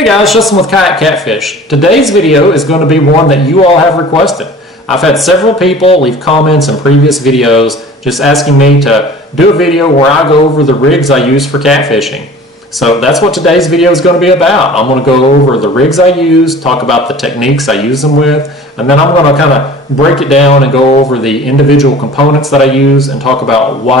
Hey guys, Justin with Kayak Catfish. Today's video is going to be one that you all have requested. I've had several people leave comments in previous videos just asking me to do a video where I go over the rigs I use for catfishing. So that's what today's video is going to be about. I'm going to go over the rigs I use, talk about the techniques I use them with, and then I'm going to kind of break it down and go over the individual components that I use and talk about why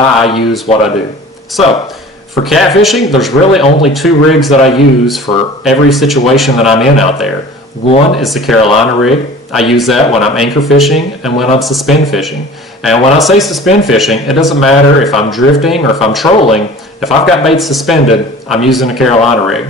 I use what I do. So for catfishing, there's really only two rigs that I use for every situation that I'm in out there. One is the Carolina rig. I use that when I'm anchor fishing and when I'm suspend fishing. And when I say suspend fishing, it doesn't matter if I'm drifting or if I'm trolling. If I've got bait suspended, I'm using a Carolina rig.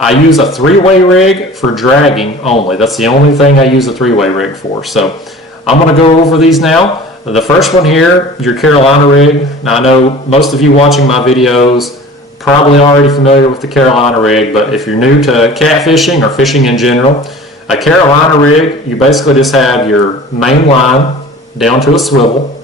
I use a three-way rig for dragging only. That's the only thing I use a three-way rig for. So I'm going to go over these now. The first one here, your Carolina rig. Now I know most of you watching my videos probably already familiar with the Carolina rig, but if you're new to catfishing or fishing in general, a Carolina rig, you basically just have your main line down to a swivel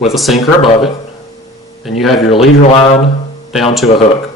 with a sinker above it, and you have your leader line down to a hook.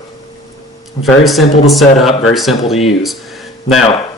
Very simple to set up, very simple to use. Now,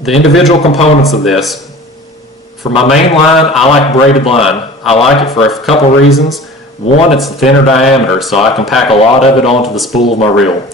the individual components of this. For my main line, I like braided line. I like it for a couple reasons. One, it's a thinner diameter, so I can pack a lot of it onto the spool of my reel.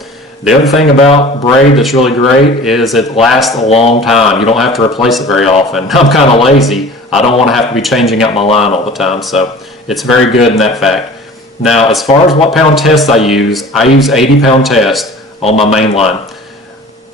The other thing about braid that's really great is it lasts a long time. You don't have to replace it very often. I'm kind of lazy. I don't want to have to be changing out my line all the time, so it's very good in that fact. Now, as far as what pound test I use 80-pound test on my main line.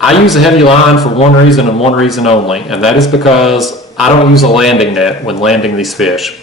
I use a heavy line for one reason and one reason only, and that is because I don't use a landing net when landing these fish.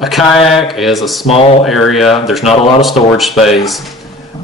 A kayak is a small area. There's not a lot of storage space.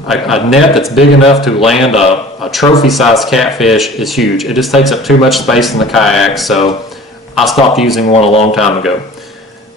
A net that's big enough to land a trophy-sized catfish is huge. It just takes up too much space in the kayak, so I stopped using one a long time ago.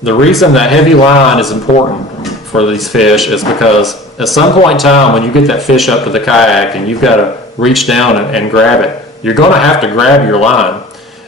The reason that heavy line is important for these fish is because at some point in time when you get that fish up to the kayak and you've got to reach down and grab it, you're going to have to grab your line.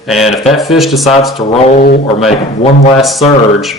And if that fish decides to roll or make one last surge,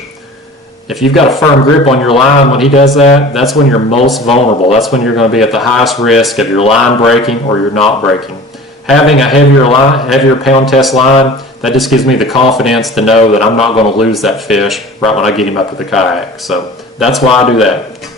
if you've got a firm grip on your line when he does that, that's when you're most vulnerable. That's when you're going to be at the highest risk of your line breaking or you're not breaking. Having a heavier pound test line, that just gives me the confidence to know that I'm not going to lose that fish right when I get him up to the kayak. So that's why I do that.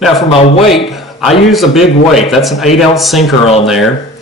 Now for my weight, I use a big weight. That's an 8-ounce sinker on there.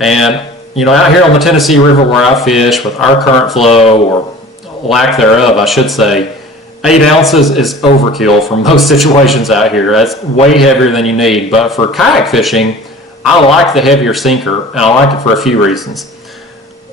And you know, out here on the Tennessee River where I fish with our current flow, or lack thereof I should say, 8 ounces is overkill for most situations out here. That's way heavier than you need. But for kayak fishing, I like the heavier sinker, and I like it for a few reasons.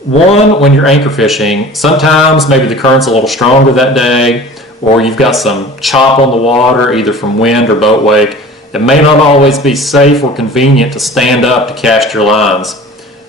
One, when you're anchor fishing, sometimes maybe the current's a little stronger that day, or you've got some chop on the water, either from wind or boat wake. It may not always be safe or convenient to stand up to cast your lines.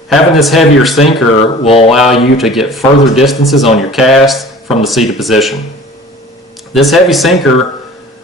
Having this heavier sinker will allow you to get further distances on your cast from the seated position. This heavy sinker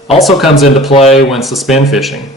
also comes into play when suspend fishing.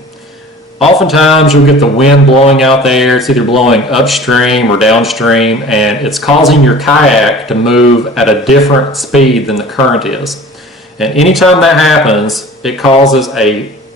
Oftentimes you'll get the wind blowing out there. It's either blowing upstream or downstream, and it's causing your kayak to move at a different speed than the current is. And anytime that happens, it causes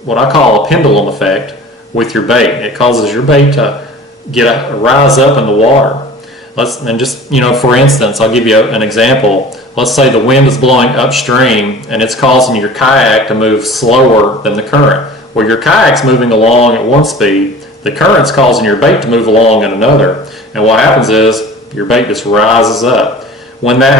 what I call a pendulum effect with your bait. It causes your bait to rise up in the water. For instance, I'll give you an example. Let's say the wind is blowing upstream and it's causing your kayak to move slower than the current. Well, your kayak's moving along at one speed, the current's causing your bait to move along at another. And what happens is your bait just rises up. When that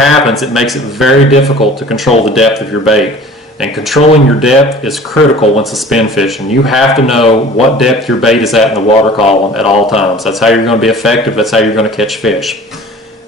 happens, it makes it very difficult to control the depth of your bait. And controlling your depth is critical when suspend fishing. You have to know what depth your bait is at in the water column at all times. That's how you're going to be effective. That's how you're going to catch fish.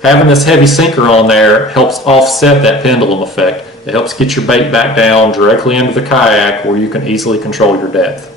Having this heavy sinker on there helps offset that pendulum effect. It helps get your bait back down directly into the kayak where you can easily control your depth.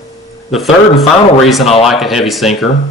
The third and final reason I like a heavy sinker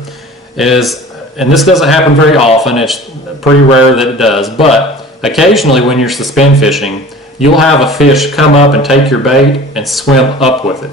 is, and this doesn't happen very often, it's pretty rare that it does, but occasionally when you're suspend fishing, you'll have a fish come up and take your bait and swim up with it.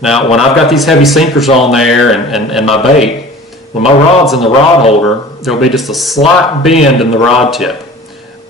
Now, when I've got these heavy sinkers on there and my bait, when my rod's in the rod holder, there'll be just a slight bend in the rod tip.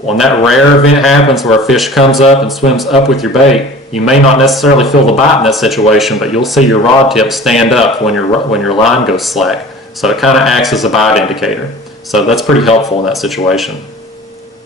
When that rare event happens where a fish comes up and swims up with your bait, you may not necessarily feel the bite in that situation, but you'll see your rod tip stand up when your line goes slack. So it kind of acts as a bite indicator. So that's pretty helpful in that situation.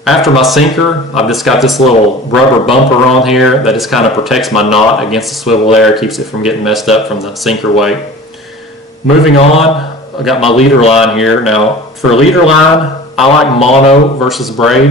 After my sinker, I've just got this little rubber bumper on here that just kind of protects my knot against the swivel there, keeps it from getting messed up from the sinker weight. Moving on, I got my leader line here. Now, for a leader line, I like mono versus braid.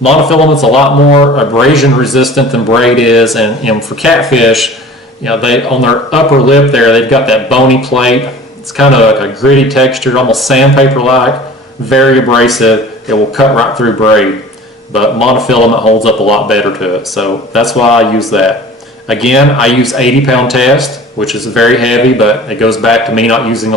Monofilament's a lot more abrasion resistant than braid is, and for catfish, they on their upper lip there, they've got that bony plate. It's kind of like a gritty texture, almost sandpaper-like, very abrasive. It will cut right through braid, but monofilament holds up a lot better to it, so that's why I use that. Again, I use 80-pound test, which is very heavy, but it goes back to me not using a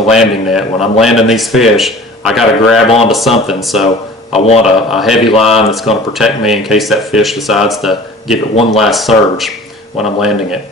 landing net. When I'm landing these fish, I got to grab onto something, so I want a heavy line that's going to protect me in case that fish decides to give it one last surge when I'm landing it.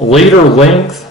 Leader length,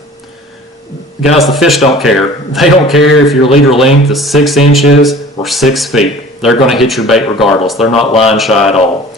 guys, the fish don't care. They don't care if your leader length is 6 inches or 6 feet. They're going to hit your bait regardless. They're not line shy at all.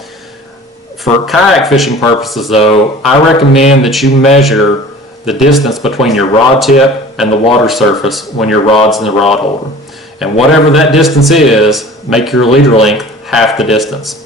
For kayak fishing purposes though, I recommend that you measure the distance between your rod tip and the water surface when your rod's in the rod holder. And whatever that distance is, make your leader length half the distance.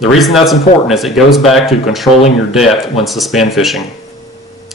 The reason that's important is it goes back to controlling your depth when suspend fishing.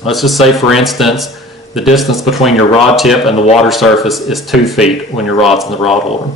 Let's just say, for instance, the distance between your rod tip and the water surface is 2 feet when your rod's in the rod holder.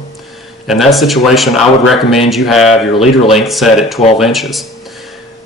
In that situation, I would recommend you have your leader length set at 12 inches.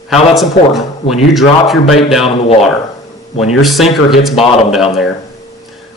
How that's important: when you drop your bait down in the water, when your sinker hits bottom down there,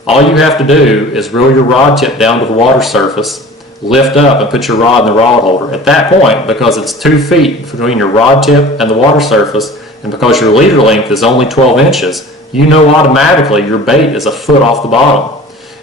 all you have to do is reel your rod tip down to the water surface, lift up and put your rod in the rod holder. At that point, because it's 2 feet between your rod tip and the water surface, and because your leader length is only 12 inches, you know automatically your bait is a foot off the bottom.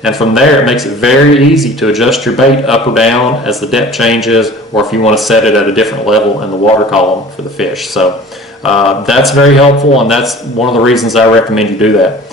And from there, it makes it very easy to adjust your bait up or down as the depth changes, or if you want to set it at a different level in the water column for the fish. So that's very helpful, and that's one of the reasons I recommend you do that.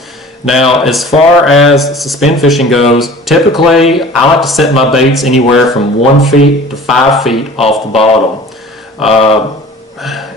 Now, as far as suspend fishing goes, typically I like to set my baits anywhere from 1 feet to 5 feet off the bottom.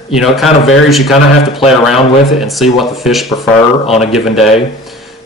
It kind of varies. You kind of have to play around with it and see what the fish prefer on a given day.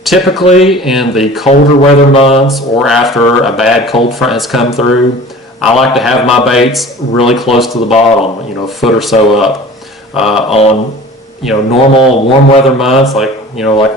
Typically in the colder weather months or after a bad cold front has come through, I like to have my baits really close to the bottom, a foot or so up. On normal warm weather months, like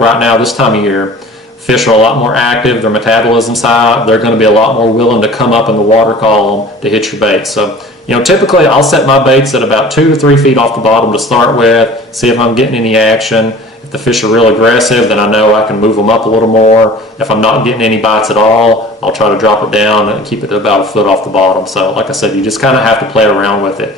right now this time of year, fish are a lot more active, their metabolism's high, they're going to be a lot more willing to come up in the water column to hit your bait. So typically I'll set my baits at about 2 to 3 feet off the bottom to start with, see if I'm getting any action. If the fish are real aggressive, then I know I can move them up a little more. If I'm not getting any bites at all, I'll try to drop it down and keep it to about a foot off the bottom. So like I said, you just kind of have to play around with it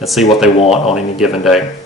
and see what they want on any given day.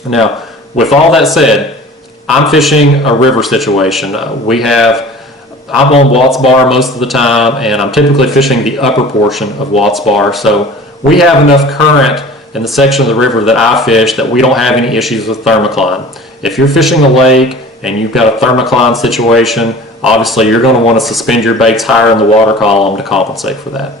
Now, with all that said, I'm fishing a river situation. I'm on Watts Bar most of the time, and I'm typically fishing the upper portion of Watts Bar. So we have enough current in the section of the river that I fish that we don't have any issues with thermocline. If you're fishing a lake and you've got a thermocline situation, obviously you're going to want to suspend your baits higher in the water column to compensate for that.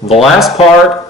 The last part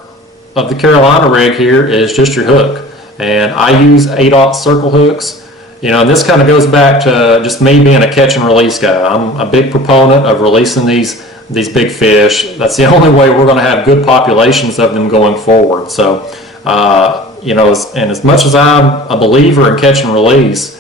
of the Carolina rig here is just your hook. And I use 8/0 circle hooks. And this kind of goes back to just me being a catch and release guy. I'm a big proponent of releasing these big fish. That's the only way we're going to have good populations of them going forward. So, and as much as I'm a believer in catch and release,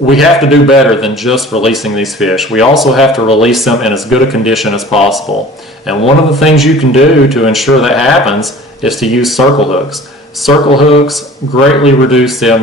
we have to do better than just releasing these fish. We also have to release them in as good a condition as possible. And one of the things you can do to ensure that happens is to use circle hooks. Circle hooks greatly reduce the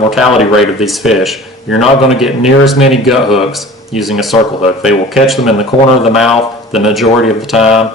mortality rate of these fish. You're not going to get near as many gut hooks using a circle hook. They will catch them in the corner of the mouth the majority of the time.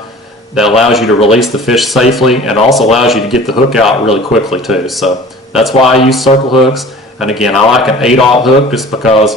That allows you to release the fish safely and also allows you to get the hook out really quickly too. So that's why I use circle hooks. And again, I like an 8/0 hook just because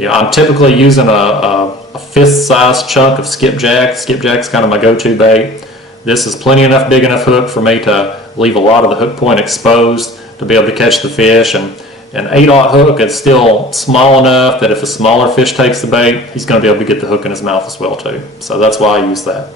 I'm typically using a fist-sized chunk of skipjack. Skipjack's kind of my go-to bait. This is big enough hook for me to leave a lot of the hook point exposed to be able to catch the fish. And an 8/0 hook is still small enough that if a smaller fish takes the bait, he's going to be able to get the hook in his mouth as well too. So that's why I use that.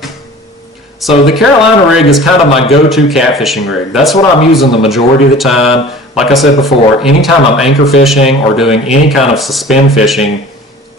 So the Carolina rig is kind of my go-to catfishing rig. That's what I'm using the majority of the time. Like I said before, anytime I'm anchor fishing or doing any kind of suspend fishing,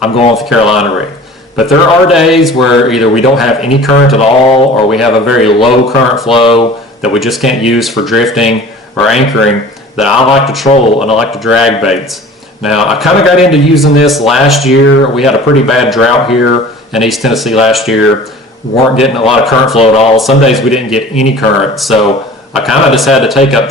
I'm going with the Carolina rig. But there are days where either we don't have any current at all, or we have a very low current flow that we just can't use for drifting or anchoring, that I like to troll and I like to drag baits. Now, I kind of got into using this last year. We had a pretty bad drought here in East Tennessee last year. We weren't getting a lot of current flow at all. Some days we didn't get any current. So I kind of just had to take up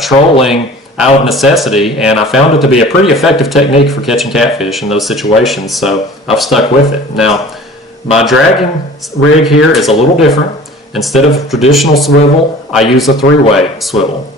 trolling out of necessity, and I found it to be a pretty effective technique for catching catfish in those situations. So I've stuck with it. Now, my dragging rig here is a little different. Instead of traditional swivel, I use a three-way swivel.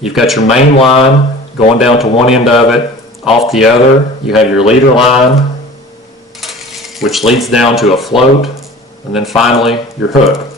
You've got your main line going down to one end of it. Off the other, you have your leader line, which leads down to a float, and then finally your hook.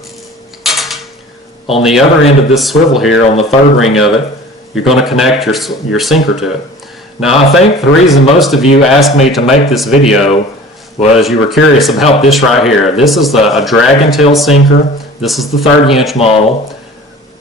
On the other end of this swivel here, on the third ring of it, you're going to connect your sinker to it. Now, I think the reason most of you asked me to make this video was you were curious about this right here. This is a dragon tail sinker. This is the 30-inch model.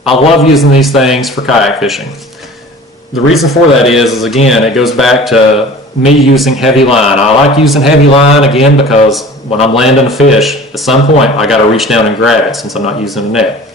I love using these things for kayak fishing. The reason for that is again, it goes back to me using heavy line. I like using heavy line again because when I'm landing a fish, at some point I got to reach down and grab it since I'm not using a net.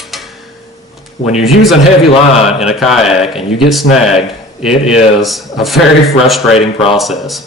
When you're using heavy line in a kayak and you get snagged, it is a very frustrating process.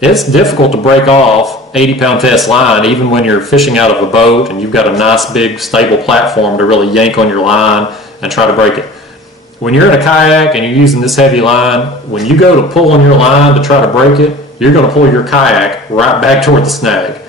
It's difficult to break off 80-pound test line even when you're fishing out of a boat and you've got a nice big stable platform to really yank on your line and try to break it. When you're in a kayak and you're using this heavy line, when you go to pull on your line to try to break it, you're going to pull your kayak right back toward the snag.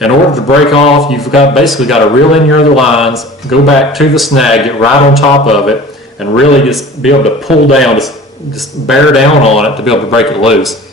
In order to break off, you've basically got to reel in your other lines, go back to the snag, get right on top of it, and really just be able to pull down, just bear down on it to be able to break it loose.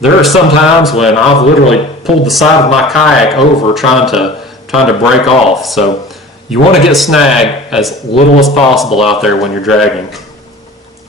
There are some times when I've literally pulled the side of my kayak over trying to break off. So you want to get snagged as little as possible out there when you're dragging.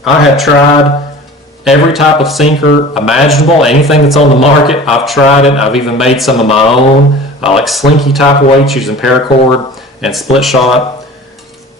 I have tried every type of sinker imaginable, anything that's on the market. I've tried it. I've even made some of my own, like slinky type weights using paracord and split shot.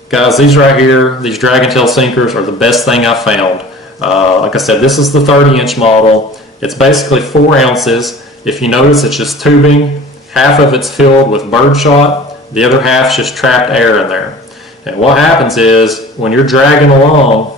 Guys, these right here, these dragon tail sinkers are the best thing I've found. Like I said, this is the 30-inch model. It's basically 4 ounces. If you notice, it's just tubing. Half of it's filled with bird shot. The other half's just trapped air in there. And what happens is when you're dragging along,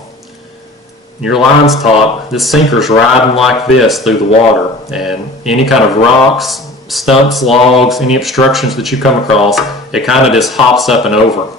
your line's taut, this sinker's riding like this through the water. And any kind of rocks, stumps, logs, any obstructions that you come across, it kind of just hops up and over.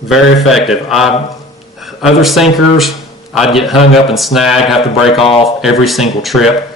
Very effective. Other sinkers, I'd get hung up and snagged, have to break off every single trip.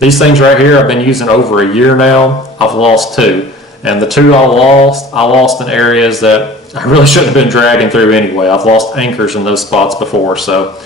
These things right here I've been using over a year now. I've lost 2. And the 2 I lost in areas that I really shouldn't have been dragging through anyway. I've lost anchors in those spots before, so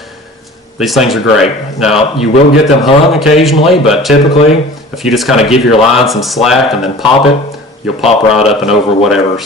these things are great. Now, you will get them hung occasionally, but typically, if you just kind of give your line some slack and then pop it, you'll pop right up and over whatever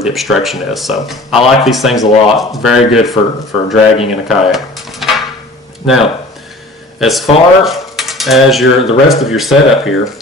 the obstruction is. So I like these things a lot. Very good for dragging in a kayak. Now, as far as the rest of your setup here,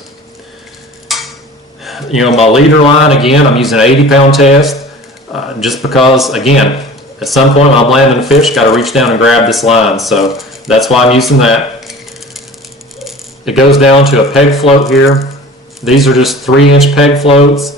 you know, my leader line, again, I'm using an 80-pound test, just because, again, at some point when I'm landing a fish, got to reach down and grab this line, so that's why I'm using that. It goes down to a peg float here. These are just 3-inch peg floats.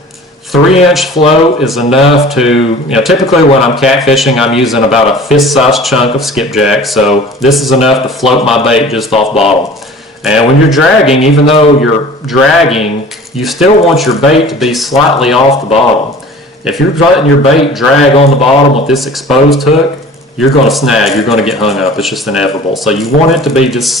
3-inch float is enough to, you know, typically when I'm catfishing, I'm using about a fist-sized chunk of skipjack, so this is enough to float my bait just off bottom. And when you're dragging, even though you're dragging, you still want your bait to be slightly off the bottom. If you're letting your bait drag on the bottom with this exposed hook, you're going to snag, you're going to get hung up. It's just inevitable. So you want it to be just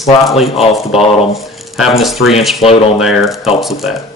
slightly off the bottom. Having this 3-inch float on there helps with that.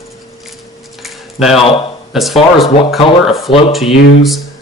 Now, as far as what color of float to use,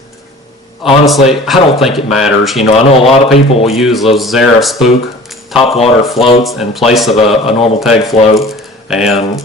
honestly, I don't think it matters. You know, I know a lot of people will use those Zara Spook topwater floats in place of a normal peg float, and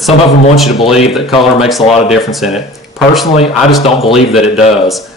some of them want you to believe that color makes a lot of difference in it. Personally, I just don't believe that it does.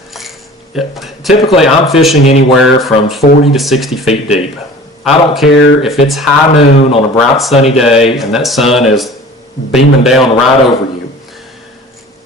Typically, I'm fishing anywhere from 40 to 60 feet deep. I don't care if it's high noon on a bright sunny day and that sun is beaming down right over you.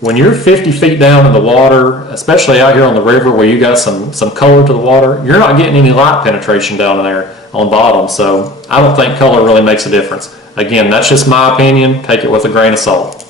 When you're 50 feet down in the water, especially out here on the river where you got some color to the water, you're not getting any light penetration down there on bottom, so I don't think color really makes a difference. Again, that's just my opinion. Take it with a grain of salt.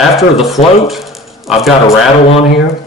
After the float, I've got a rattle on here.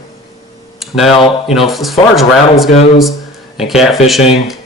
Now, you know, as far as rattles goes and catfishing,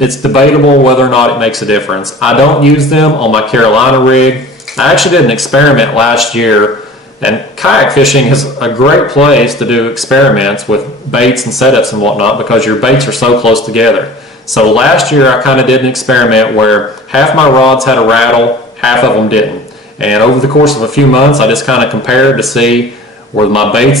it's debatable whether or not it makes a difference. I don't use them on my Carolina rig. I actually did an experiment last year, and kayak fishing is a great place to do experiments with baits and setups and whatnot because your baits are so close together. So last year I kind of did an experiment where half my rods had a rattle, half of them didn't. And over the course of a few months I just kind of compared to see were my baits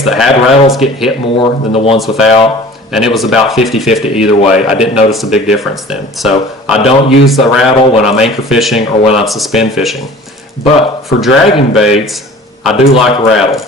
that had rattles get hit more than the ones without, and it was about 50-50 either way. I didn't notice a big difference then. So I don't use the rattle when I'm anchor fishing or when I'm suspend fishing. But for dragging baits, I do like a rattle.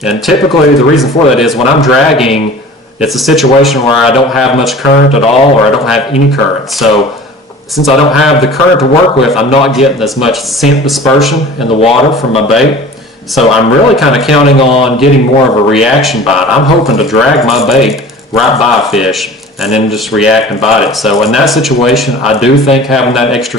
And typically the reason for that is when I'm dragging, it's a situation where I don't have much current at all or I don't have any current. So since I don't have the current to work with, I'm not getting as much scent dispersion in the water from my bait. So I'm really kind of counting on getting more of a reaction bite. I'm hoping to drag my bait right by a fish and then just react and bite it. So in that situation, I do think having that extra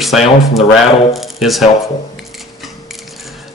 sound from the rattle is helpful.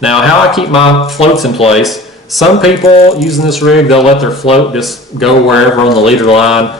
Now, how I keep my floats in place, some people using this rig, they'll let their float just go wherever on the leader line.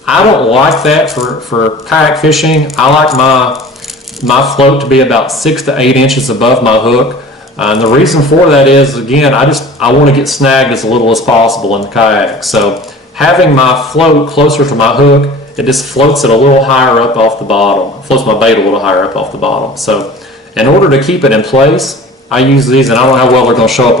I don't like that for kayak fishing. I like my float to be about 6 to 8 inches above my hook. And the reason for that is, again, I want to get snagged as little as possible in the kayak. So having my float closer to my hook, it just floats it a little higher up off the bottom. It floats my bait a little higher up off the bottom. So in order to keep it in place, I use these, and I don't know how well they're going to show up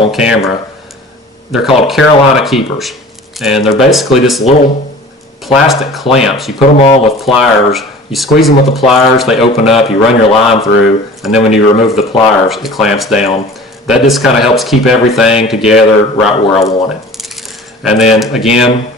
on camera. They're called Carolina keepers, and they're basically just little plastic clamps. You put them on with pliers, you squeeze them with the pliers, they open up, you run your line through, and then when you remove the pliers, it clamps down. That just kind of helps keep everything together right where I want it. And then again,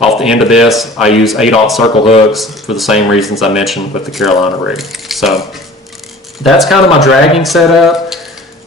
off the end of this, I use 8/0 circle hooks for the same reasons I mentioned with the Carolina rig. So that's kind of my dragging setup.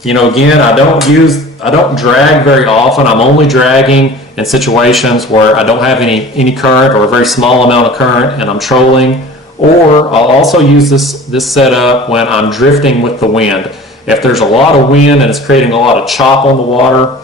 You know, again, I don't drag very often. I'm only dragging in situations where I don't have any current or a very small amount of current and I'm trolling. Or I'll also use this setup when I'm drifting with the wind. If there's a lot of wind and it's creating a lot of chop on the water,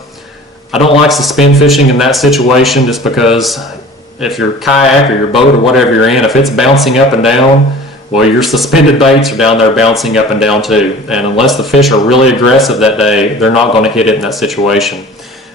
I don't like suspend fishing in that situation, just because if your kayak or your boat or whatever you're in, if it's bouncing up and down, well, your suspended baits are down there bouncing up and down too. And unless the fish are really aggressive that day, they're not going to hit it in that situation.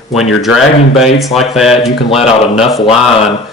When you're dragging baits like that, you can let out enough line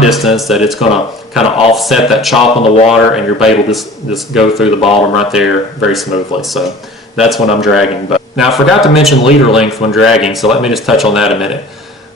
distance that it's going to kind of offset that chop on the water, and your bait will just go through the bottom right there very smoothly. So that's when I'm dragging. But now I forgot to mention leader length when dragging, so let me just touch on that a minute.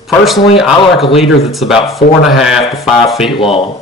Personally, I like a leader that's about 4.5 to 5 feet long.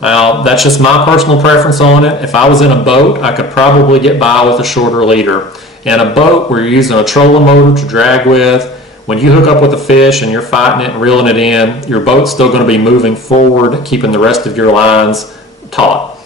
Now, that's just my personal preference on it. If I was in a boat, I could probably get by with a shorter leader. In a boat where you're using a trolling motor to drag with, when you hook up with a fish and you're fighting it and reeling it in, your boat's still going to be moving forward, keeping the rest of your lines taut.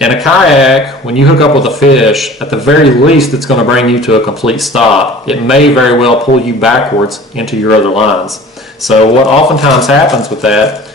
In a kayak, when you hook up with a fish, at the very least it's going to bring you to a complete stop. It may very well pull you backwards into your other lines. So what oftentimes happens with that,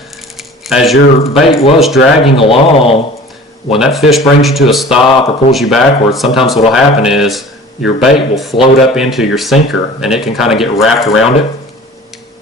as your bait was dragging along, when that fish brings you to a stop or pulls you backwards, sometimes what will happen is your bait will float up into your sinker and it can kind of get wrapped around it.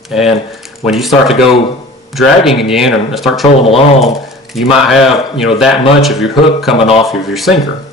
And when you start to go dragging again and start trolling along, you might have, that much of your hook coming off of your sinker.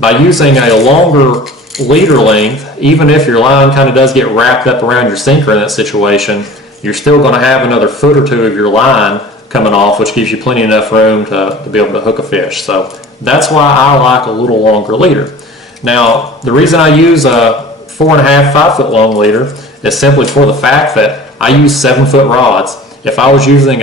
By using a longer leader length, even if your line kind of does get wrapped up around your sinker in that situation, you're still going to have another foot or two of your line coming off, which gives you plenty enough room to be able to hook a fish. So that's why I like a little longer leader. Now, the reason I use a 4.5, 5 foot long leader is simply for the fact that I use 7-foot rods. If I was using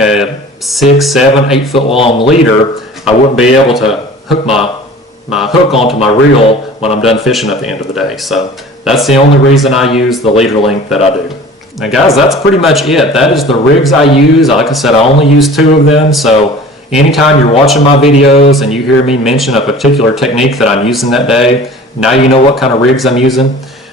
a 6, 7, 8 foot long leader, I wouldn't be able to hook my hook onto my reel when I'm done fishing at the end of the day. So that's the only reason I use the leader length that I do. Now guys, that's pretty much it. That is the rigs I use. Like I said, I only use 2 of them, so anytime you're watching my videos and you hear me mention a particular technique that I'm using that day, now you know what kind of rigs I'm using.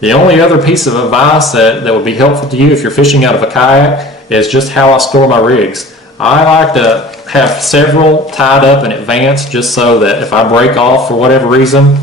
The only other piece of advice that would be helpful to you if you're fishing out of a kayak is just how I store my rigs. I like to have several tied up in advance, just so that if I break off for whatever reason,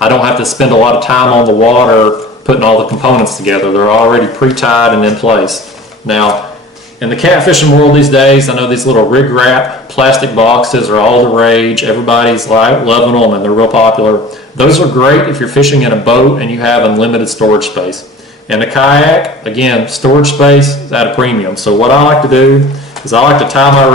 I don't have to spend a lot of time on the water putting all the components together. They're already pre-tied and in place. Now, in the catfishing world these days, I know these little rig wrap plastic boxes are all the rage. Everybody's loving them and they're real popular. Those are great if you're fishing in a boat and you have unlimited storage space. In a kayak, again, storage space is at a premium. So what I like to do is I like to tie my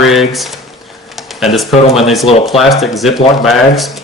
rigs and just put them in these little plastic Ziploc bags.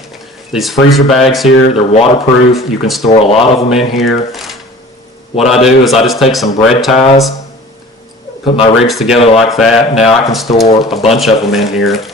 These freezer bags here, they're waterproof. You can store a lot of them in here. What I do is I just take some bread ties, put my rigs together like that. Now I can store a bunch of them in here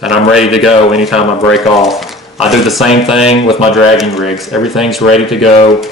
and I'm ready to go anytime I break off. I do the same thing with my dragging rigs. Everything's ready to go.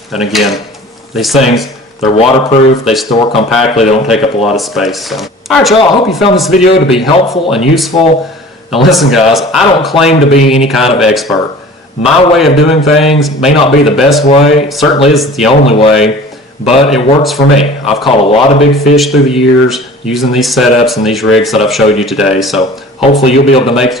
And again, these things, they're waterproof, they store compactly, they don't take up a lot of space. So. Alright y'all, I hope you found this video to be helpful and useful. Now listen guys, I don't claim to be any kind of expert. My way of doing things may not be the best way, certainly isn't the only way, but it works for me. I've caught a lot of big fish through the years using these setups and these rigs that I've showed you today, so hopefully you'll be able to make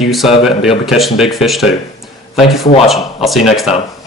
use of it and be able to catch some big fish too. Thank you for watching. I'll see you next time.